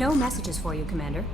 No messages for you, Commander.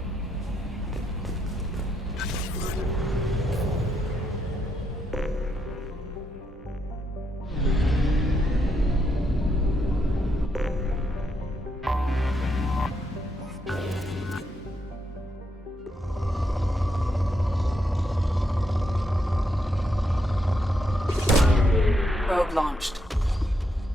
Probe launched.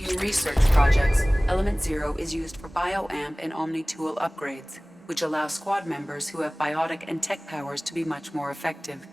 In research projects, Element Zero is used for BioAmp and Omni-Tool upgrades, which allow squad members who have biotic and tech powers to be much more effective.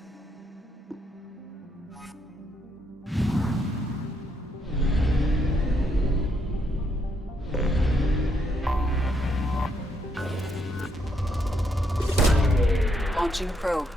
Launching probe.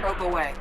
Probe away.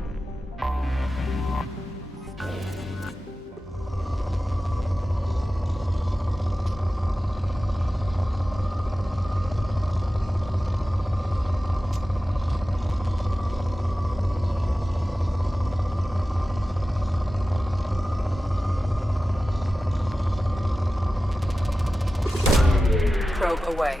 Probe away.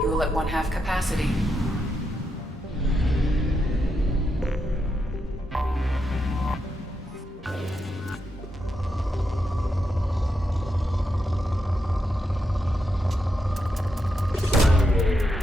Fuel at 1/2 capacity.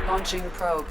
Launching probe.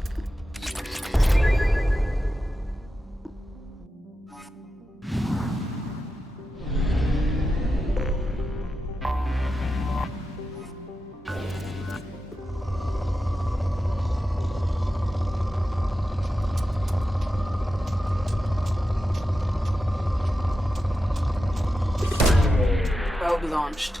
Probe launched.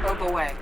Probe away.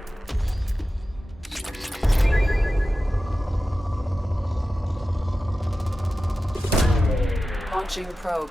Launching probe.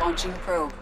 Launching probe.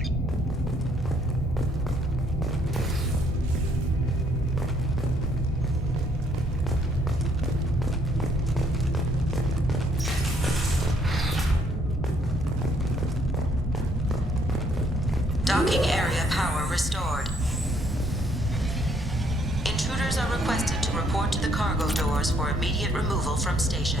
report to the cargo doors for immediate removal from station.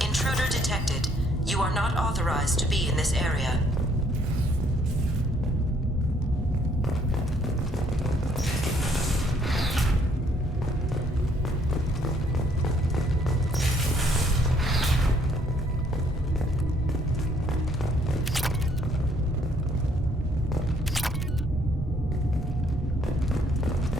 Intruder detected. You are not authorized to be in this area.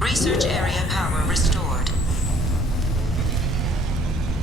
Research area power restored.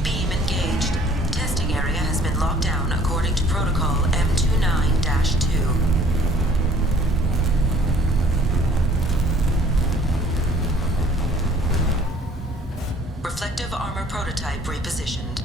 Beam engaged. Testing area has been locked down according to protocol M29-2. Reflective armor prototype repositioned.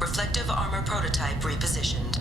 Reflective armor prototype repositioned.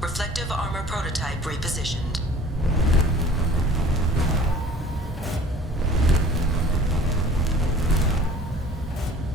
Reflective armor prototype repositioned.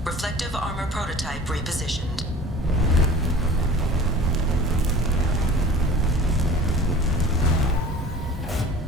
Reflective armor prototype repositioned.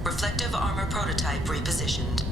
Reflective armor prototype repositioned.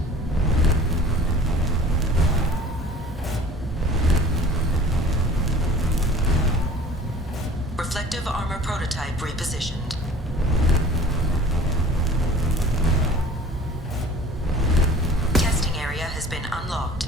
Reflective armor prototype repositioned. Testing area has been unlocked.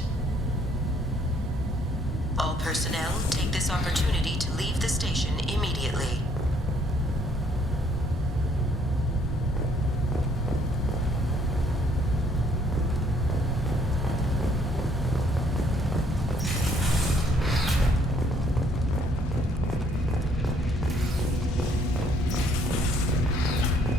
All personnel take this opportunity to leave the station immediately.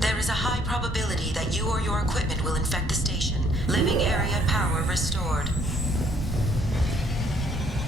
There is a high probability that you or your equipment will infect the station. Living area power restored.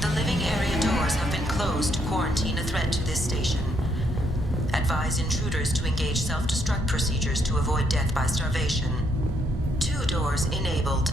The living area doors have been closed to quarantine a threat to this station. Advise intruders to engage self-destruct procedures to avoid death by starvation. 2 doors enabled.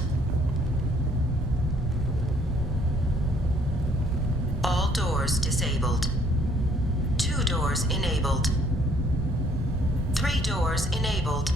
All doors disabled. 2 doors enabled. 3 doors enabled.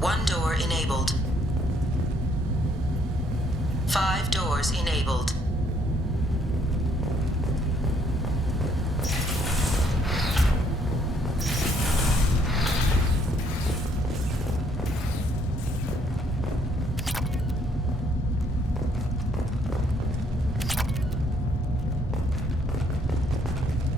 One door enabled. 5 doors enabled.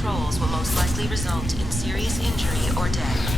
controls will most likely result in serious injury or death.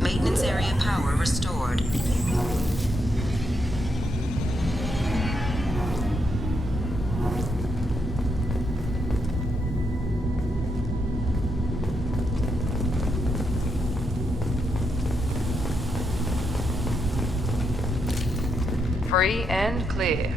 Maintenance area power restored. Free and clear.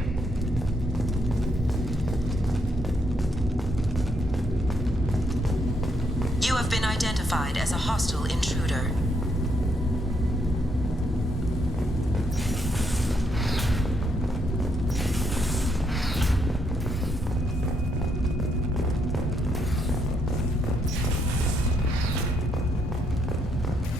You have been identified as a hostile intruder.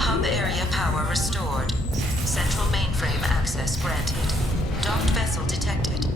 Hub area power restored. Central mainframe access granted. Docked vessel detected.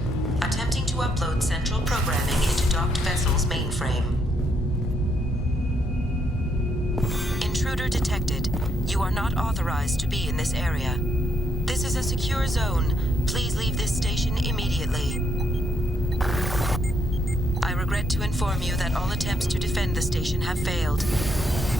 Attempting to upload central programming into docked vessel's mainframe. Intruder detected. You are not authorized to be in this area. This is a secure zone. Please leave this station immediately. I regret to inform you that all attempts to defend the station have failed.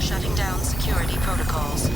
Shutting down security protocols.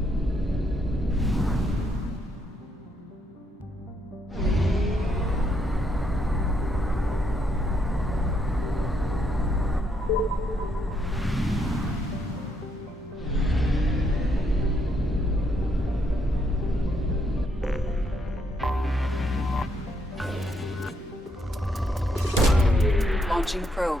Launching probe.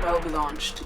Probe launched.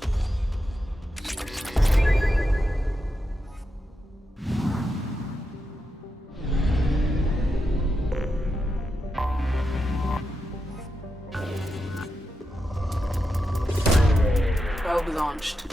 Probe launched.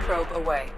Probe away.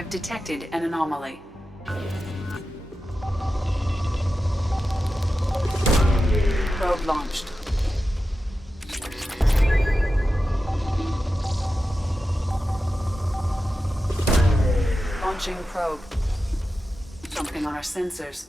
have detected an anomaly. Probe launched. Launching probe. Something on our sensors.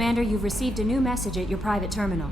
Commander, you've received a new message at your private terminal.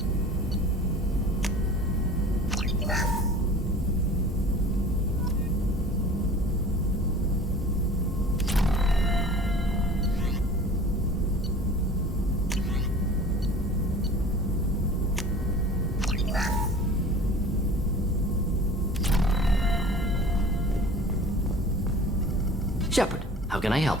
Shepard, how can I help?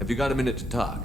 Have you got a minute to talk?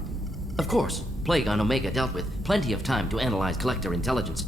Of course. Plague on Omega dealt with. Plenty of time to analyze collector intelligence.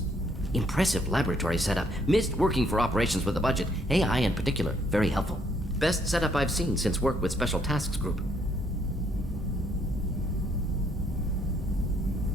Impressive laboratory setup. Missed working for operations with a budget. AI in particular, very helpful. Best setup I've seen since work with Special Tasks Group.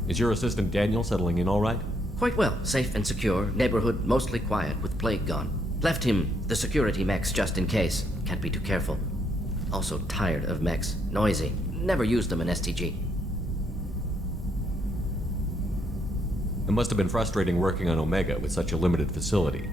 Is your assistant Daniel settling in all right? Quite well. Safe and secure. Neighborhood mostly quiet with Plague gone. Left him the security mechs just in case. Can't be too careful. Also tired of mechs. Noisy. Never used them in STG. It must have been frustrating working on Omega with such a limited facility.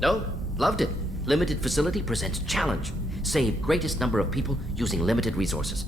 No, loved it. Limited facility presents challenge. Save greatest number of people using limited resources.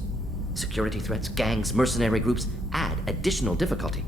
Security threats, gangs, mercenary groups add additional difficulty.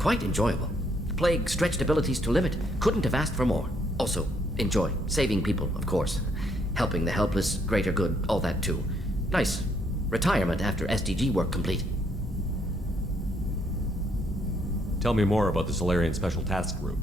Quite enjoyable. Plague stretched abilities to limit. Couldn't have asked for more. Also, enjoy. Saving people, of course. Helping the helpless, greater good, all that too. Nice. Retirement after SDG work complete. Tell me more about the Solarian Special Task Group.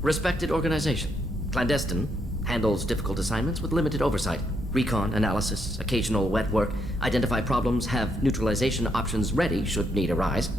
Respected organization. Clandestine. Handles difficult assignments with limited oversight. Recon, analysis, occasional wet work. Identify problems, have neutralization options ready should need arise.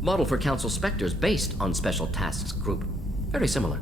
Model for Council Spectres based on Special Tasks Group. Very similar.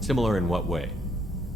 Similar in what way?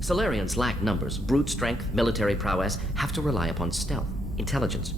Solarians lack numbers, brute strength, military prowess, have to rely upon stealth, intelligence.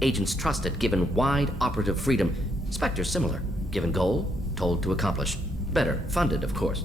Agents trusted, given wide operative freedom. Spectres similar, given goal, told to accomplish. Better, funded, of course.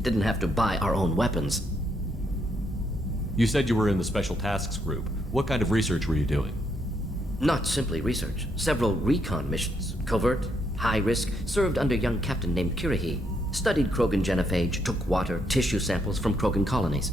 Didn't have to buy our own weapons. You said you were in the Special Tasks Group. What kind of research were you doing? Not simply research. Several recon missions. Covert, high risk, served under a young captain named Kirahi. Studied Krogan genophage, took water, tissue samples from Krogan colonies.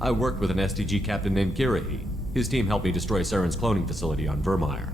I worked with an STG captain named Kirahi. His team helped me destroy Saren's cloning facility on Vermeer.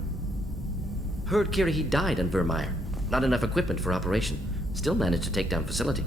Heard Kirahi died on Vermeer. Not enough equipment for operation. Still managed to take down facility.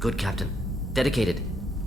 Good captain. Dedicated.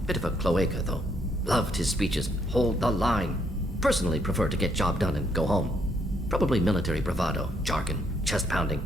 Bit of a cloaca, though. Loved his speeches. Hold the line. Personally prefer to get job done and go home. Probably military bravado, jargon, chest pounding.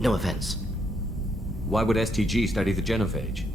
No offense. Why would STG study the genophage?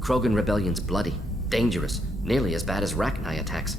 Krogan rebellion's bloody, dangerous, nearly as bad as Rachni attacks.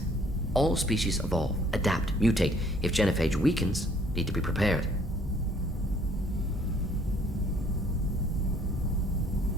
All species evolve, adapt, mutate. If genophage weakens, need to be prepared.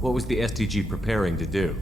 What was the STG preparing to do?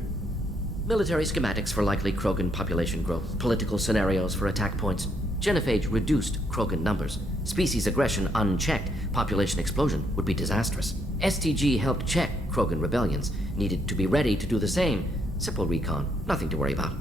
Military schematics for likely Krogan population growth, political scenarios for attack points. Genophage reduced Krogan numbers. Species aggression unchecked, population explosion would be disastrous. STG helped check Krogan rebellions, needed to be ready to do the same. Simple recon, nothing to worry about.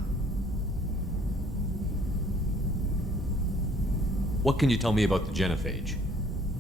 What can you tell me about the genophage?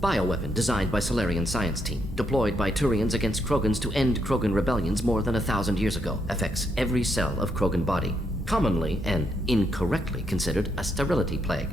Bioweapon designed by Solarian science team, deployed by Turians against Krogans to end Krogan rebellions more than 1,000 years ago. Affects every cell of Krogan body. Commonly and incorrectly considered a sterility plague.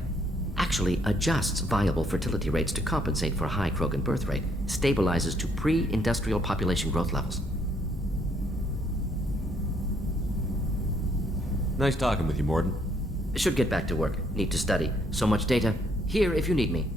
Actually adjusts viable fertility rates to compensate for a high Krogan birth rate. Stabilizes to pre-industrial population growth levels. Nice talking with you, Morden. Should get back to work. Need to study. So much data. Here if you need me.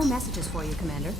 no messages for you, Commander.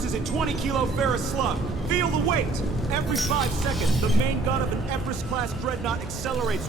Is a 20-kilo ferrous slug. Feel the weight! Every 5 seconds, the main gun of an Everest-class dreadnought accelerates.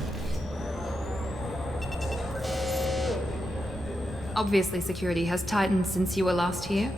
Obviously, security has tightened since you were last here.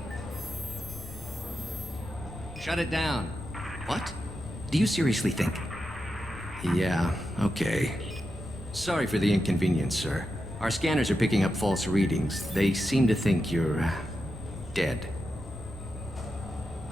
Shut it down. What? Do you seriously think? Yeah, okay. Sorry for the inconvenience, sir. Our scanners are picking up false readings. They seem to think you're dead.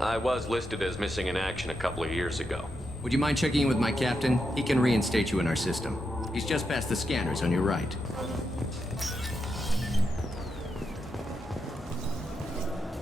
I was listed as missing in action a couple of years ago. Would you mind checking in with my captain? He can reinstate you in our system. He's just past the scanners on your right.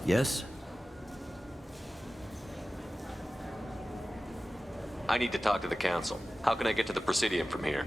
Yes? I need to talk to the Council. How can I get to the Presidium from here?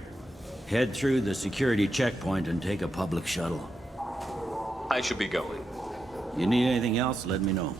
Head through the security checkpoint and take a public shuttle. I should be going. You need anything else, let me know.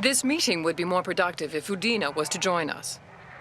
This meeting would be more productive if Udina was to join us.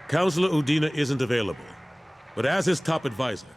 Counselor Udina isn't available, but as his top advisor,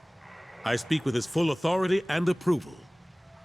I speak with his full authority and approval.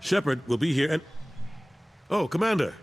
Shepard will be here and... Oh, Commander.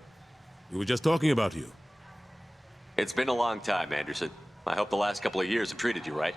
We were just talking about you. It's been a long time, Anderson. I hope the last couple of years have treated you right.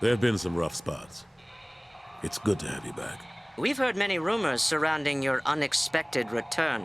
There have been some rough spots. It's good to have you back. We've heard many rumors surrounding your unexpected return.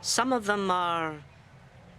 Some of them are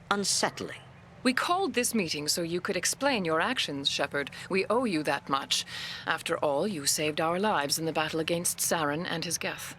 unsettling. We called this meeting so you could explain your actions, Shepard. We owe you that much. After all, you saved our lives in the battle against Saren and his Geth.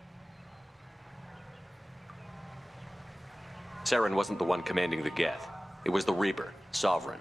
Saren wasn't the one commanding the Geth. It was the Reaper, Sovereign.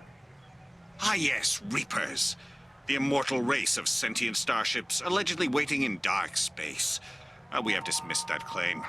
Ah yes, Reapers. The immortal race of sentient starships allegedly waiting in dark space. We have dismissed that claim.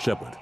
Shepard,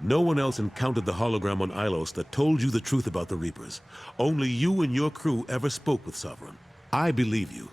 no one else encountered the hologram on Ilos that told you the truth about the Reapers. Only you and your crew ever spoke with Sovereign. I believe you.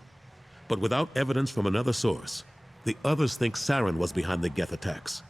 But without evidence from another source, the others think Saren was behind the Geth attacks.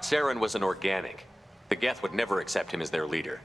Saren was an organic. The Geth would never accept him as their leader.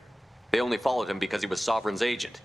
They only followed him because he was Sovereign's agent.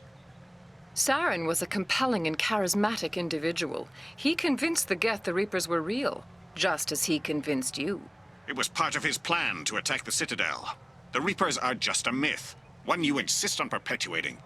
Saren was a compelling and charismatic individual. He convinced the Geth the Reapers were real, just as he convinced you. It was part of his plan to attack the Citadel. The Reapers are just a myth, one you insist on perpetuating.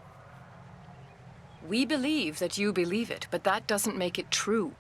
We believe that you believe it, but that doesn't make it true.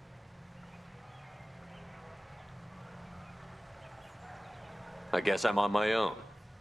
I guess I'm on my own.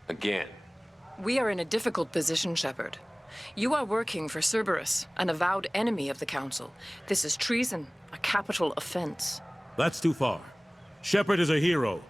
Again. We are in a difficult position, Shepard. You are working for Cerberus, an avowed enemy of the Council. This is treason, a capital offense. That's too far. Shepard is a hero.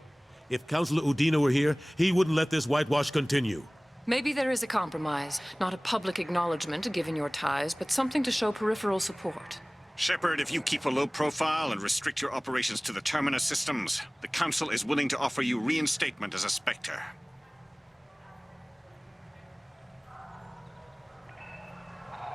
If Councilor Udina were here, he wouldn't let this whitewash continue. Maybe there is a compromise. Not a public acknowledgement given your ties, but something to show peripheral support. Shepard, if you keep a low profile and restrict your operations to the Terminus systems, the Council is willing to offer you reinstatement as a Spectre.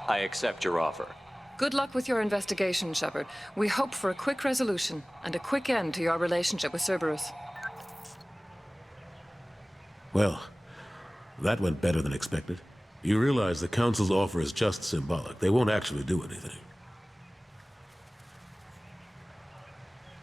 I accept your offer. Good luck with your investigation, Shepard. We hope for a quick resolution and a quick end to your relationship with Cerberus. Well, that went better than expected. You realize the Council's offer is just symbolic. They won't actually do anything.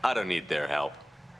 I don't need their help.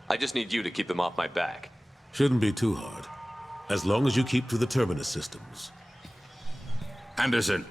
I just need you to keep them off my back. Shouldn't be too hard. As long as you keep to the Terminus systems. Anderson,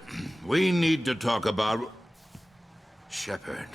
we need to talk about... Shepard,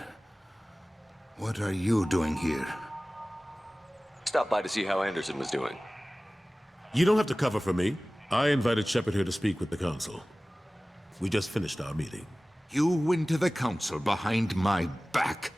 what are you doing here? Stop by to see how Anderson was doing. You don't have to cover for me. I invited Shepard here to speak with the Council. We just finished our meeting. You went to the Council behind my back.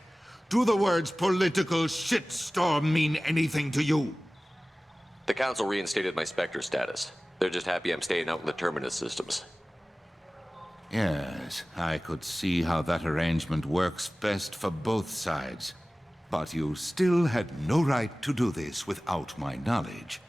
Do the words political shitstorm mean anything to you? The Council reinstated my Spectre status. They're just happy I'm staying out in the Terminus systems. Yes, I could see how that arrangement works best for both sides. But you still had no right to do this without my knowledge.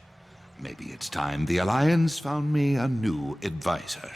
Maybe it's time the Alliance found me a new advisor.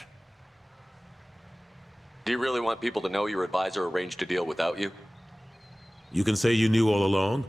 Do you really want people to know your advisor arranged to deal without you? You can say you knew all along,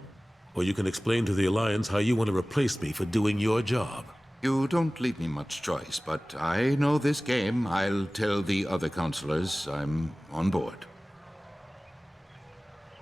or you can explain to the Alliance how you want to replace me for doing your job. You don't leave me much choice, but I know this game. I'll tell the other counselors I'm on board.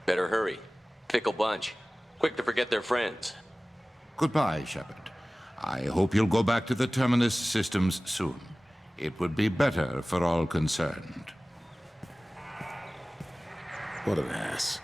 Better hurry. Fickle bunch. Quick to forget their friends. Goodbye, Shepard. I hope you'll go back to the Terminus systems soon. It would be better for all concerned. What an ass.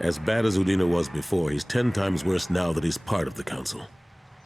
As bad as Udina was before, he's 10 times worse now that he's part of the Council.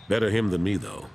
Better him than me, though.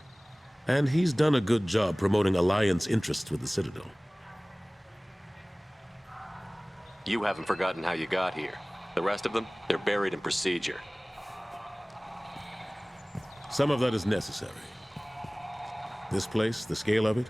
And he's done a good job promoting Alliance interests with the Citadel. You haven't forgotten how you got here. The rest of them, they're buried in procedure. Some of that is necessary. This place, the scale of it,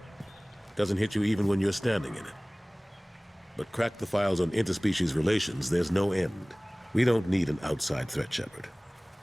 doesn't hit you even when you're standing in it. But crack the files on interspecies relations, there's no end. We don't need an outside threat, Shepard.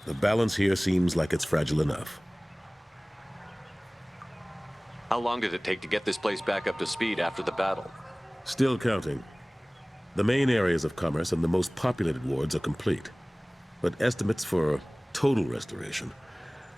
The balance here seems like it's fragile enough. How long did it take to get this place back up to speed after the battle? Still counting. The main areas of commerce and the most populated wards are complete. But estimates for total restoration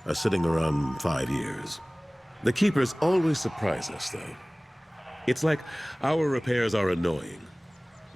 are sitting around 5 years. The Keepers always surprise us, though. It's like our repairs are annoying.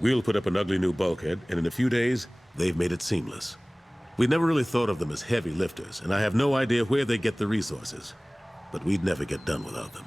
We'll put up an ugly new bulkhead, and in a few days, they've made it seamless. We never really thought of them as heavy lifters, and I have no idea where they get the resources. But we'd never get done without them.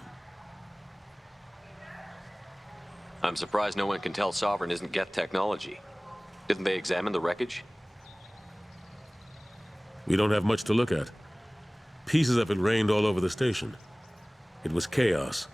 I'm surprised no one can tell Sovereign isn't Geth technology. Didn't they examine the wreckage? We don't have much to look at. Pieces of it rained all over the station. It was chaos,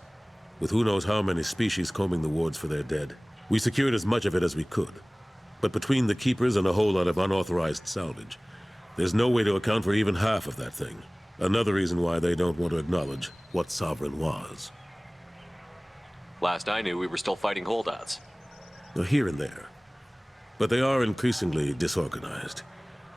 with who knows how many species combing the wards for their dead. We secured as much of it as we could. But between the Keepers and a whole lot of unauthorized salvage, there's no way to account for even half of that thing. Another reason why they don't want to acknowledge what Sovereign was. Last I knew, we were still fighting holdouts. Here and there. But they are increasingly disorganized.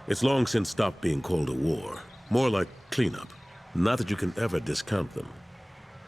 It's long since stopped being called a war. More like cleanup. Not that you can ever discount them.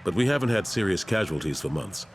But we haven't had serious casualties for months.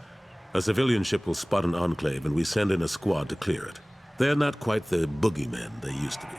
A civilian ship will spot an enclave and we send in a squad to clear it. They're not quite the boogeymen they used to be.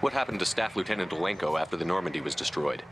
What happened to Staff Lieutenant Olenko after the Normandy was destroyed?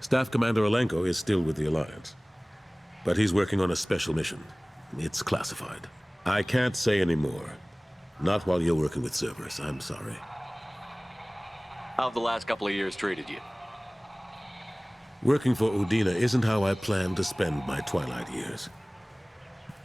Staff Commander Olenko is still with the Alliance. But he's working on a special mission. It's classified. I can't say any more. Not while you're working with Cerberus, I'm sorry. How have the last couple of years treated you? Working for Udina isn't how I planned to spend my twilight years.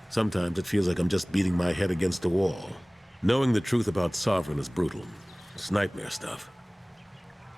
Sometimes it feels like I'm just beating my head against a wall. Knowing the truth about Sovereign is brutal. It's nightmare stuff.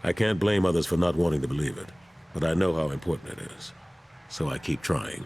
I can't blame others for not wanting to believe it, but I know how important it is. So I keep trying.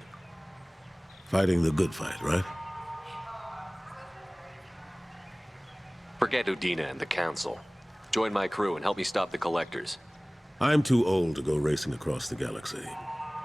Fighting the good fight, right? Forget Udina and the Council. Join my crew and help me stop the Collectors. I'm too old to go racing across the galaxy.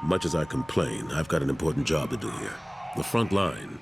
Much as I complain, I've got an important job to do here. The front line.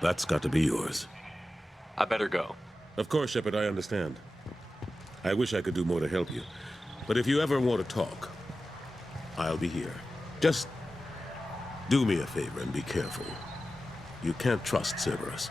That's got to be yours. I better go. Of course, Shepard, I understand. I wish I could do more to help you. But if you ever want to talk, I'll be here. Just do me a favor and be careful. You can't trust Cerberus.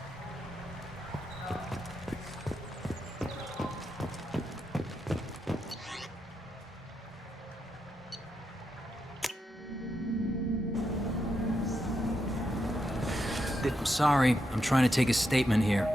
I'm sorry. I'm trying to take a statement here.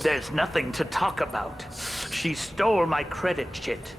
There's nothing to talk about. She stole my credit chit.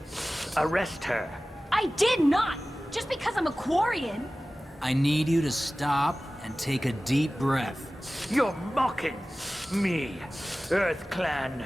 Arrest her. I did not! Just because I'm a Quarian! I need you to stop and take a deep breath. You're mocking me, Earth Clan.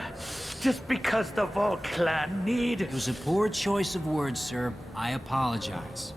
Just because the Vault Clan need... It was a poor choice of words, sir. I apologize.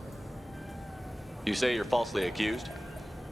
You say you're falsely accused?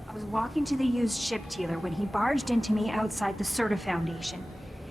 I was walking to the used ship dealer when he barged into me outside the Serta Foundation.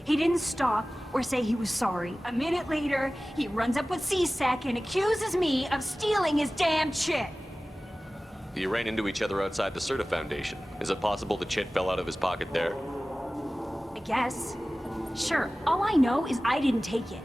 He didn't stop or say he was sorry. A minute later, he runs up with C-Sec and accuses me of stealing his damn chit. You ran into each other outside the Serta Foundation. Is it possible the chit fell out of his pocket there? I guess. Sure, all I know is I didn't take it.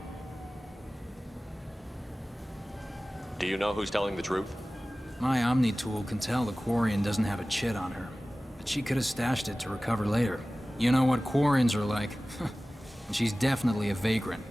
Do you know who's telling the truth? My Omni tool can tell the Quarian doesn't have a chit on her, but she could have stashed it to recover later. You know what Quarians are like. And she's definitely a vagrant.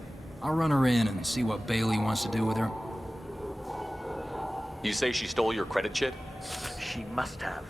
I'll run her in and see what Bailey wants to do with her. You say she stole your credit chit? She must have.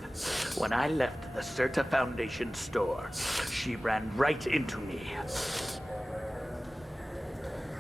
When I left the Serta Foundation store, she ran right into me.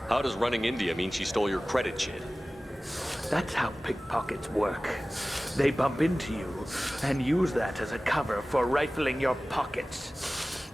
How does running India mean she stole your credit chit? That's how pickpockets work. They bump into you and use that as a cover for rifling your pockets.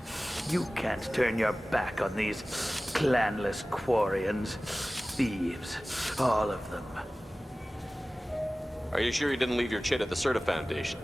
You can't turn your back on these clanless Quarians. Thieves, all of them. Are you sure you didn't leave your chit at the Serta Foundation?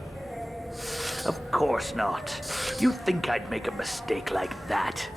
Of course not. You think I'd make a mistake like that?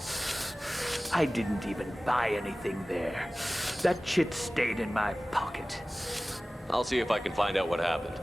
I didn't even buy anything there. That chit stayed in my pocket. I'll see if I can find out what happened.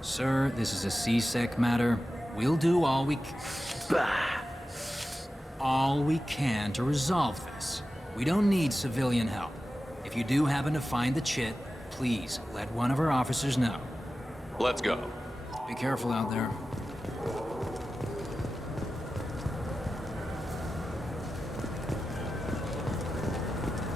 Sir, this is a C-Sec matter. We'll do all we can. Bah! All we can to resolve this. We don't need civilian help. If you do happen to find the chit, please let one of our officers know. Let's go. Be careful out there.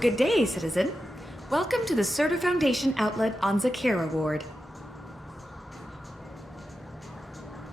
Good day, citizen. Welcome to the Serta Foundation outlet on Zakera Ward.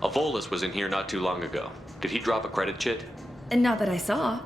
A Volus was in here not too long ago. Did he drop a credit chit? And not that I saw.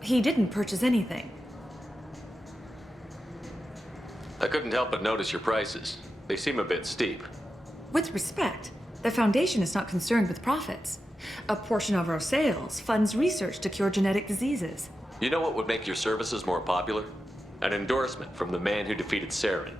He didn't purchase anything. I couldn't help but notice your prices. They seem a bit steep. With respect, the Foundation is not concerned with profits. A portion of our sales funds research to cure genetic diseases. You know what would make your services more popular? An endorsement from the man who defeated Saren.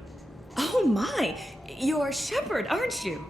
Oh my! You're Shepard, aren't you?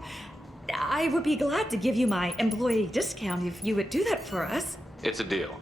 I would be glad to give you my employee discount if you would do that for us. It's a deal.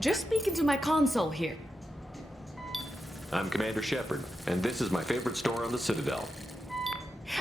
Just speak into my console here. I'm Commander Shepard, and this is my favorite store on the Citadel.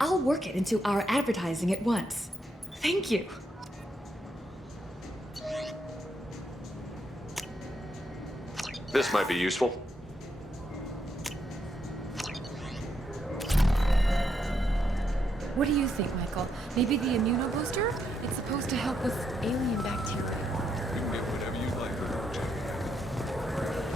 I'll work it into our advertising at once. Thank you. This might be useful. What do you think, Michael? Maybe the immunobooster? It's supposed to help with alien bacteria.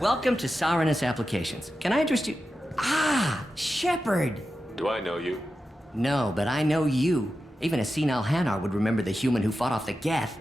Welcome to Sarenus Applications. Can I interest you? Ah, Shepard! Do I know you? No, but I know you. Even a senile Hanar would remember the human who fought off the Geth.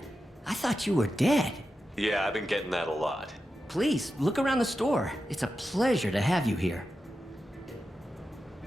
I thought you were dead. Yeah, I've been getting that a lot. Please, look around the store. It's a pleasure to have you here.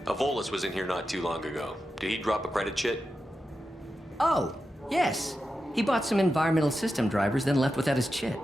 Avolis was in here not too long ago. Did he drop a credit chit? Oh, yes. He bought some environmental system drivers, then left without his chit.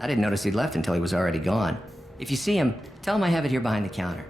I didn't notice he'd left until he was already gone. If you see him, tell him I have it here behind the counter.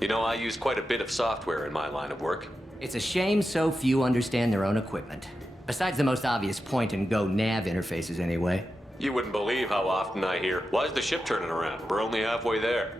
You know, I use quite a bit of software in my line of work. It's a shame so few understand their own equipment. Besides the most obvious point-and-go nav interfaces, anyway. You wouldn't believe how often I hear, "Why is the ship turning around? We're only halfway there."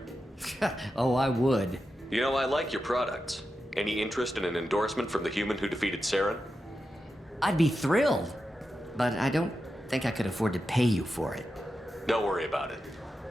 Oh, I would. You know, I like your products. Any interest in an endorsement from the human who defeated Saren? I'd be thrilled. But I don't think I could afford to pay you for it. Don't worry about it.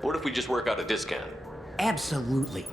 What if we just work out a discount? Absolutely.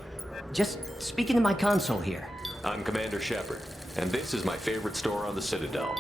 Just speak into my console here. I'm Commander Shepard, and this is my favorite store on the Citadel.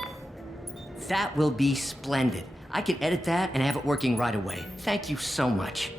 That will be splendid. I can edit that and have it working right away. Thank you so much.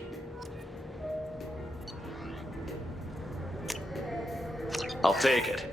I'll take it.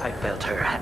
I felt her.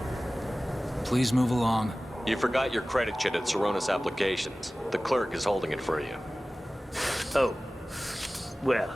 Please move along. You forgot your credit chit at Sarenus Applications. The clerk is holding it for you. Oh. Well.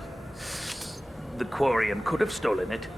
The Quarian could have stolen it.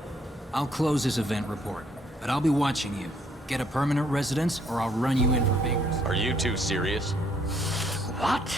I'll close this event report, but I'll be watching you. Get a permanent residence, or I'll run you in for vagrancy. Are you two serious? What?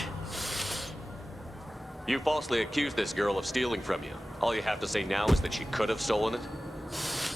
You falsely accused this girl of stealing from you. All you have to say now is that she could have stolen it?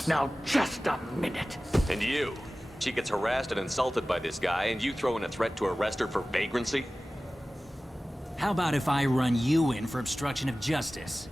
Now, just a minute. And you? She gets harassed and insulted by this guy, and you throw in a threat to arrest her for vagrancy? How about if I run you in for obstruction of justice?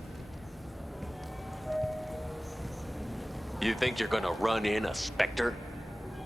You think you're gonna run in a Spectre?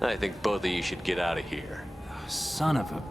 I think both of you should get out of here. Son of a...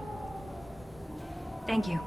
Thank you.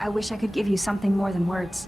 I wish I could give you something more than words.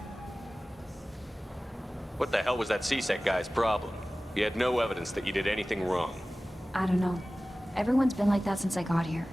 What the hell was that CSEC guy's problem? He had no evidence that you did anything wrong. I don't know. Everyone's been like that since I got here.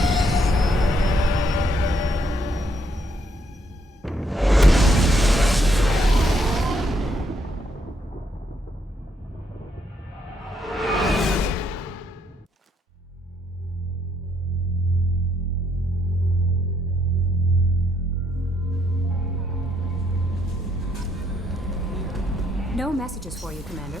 No messages for you, Commander.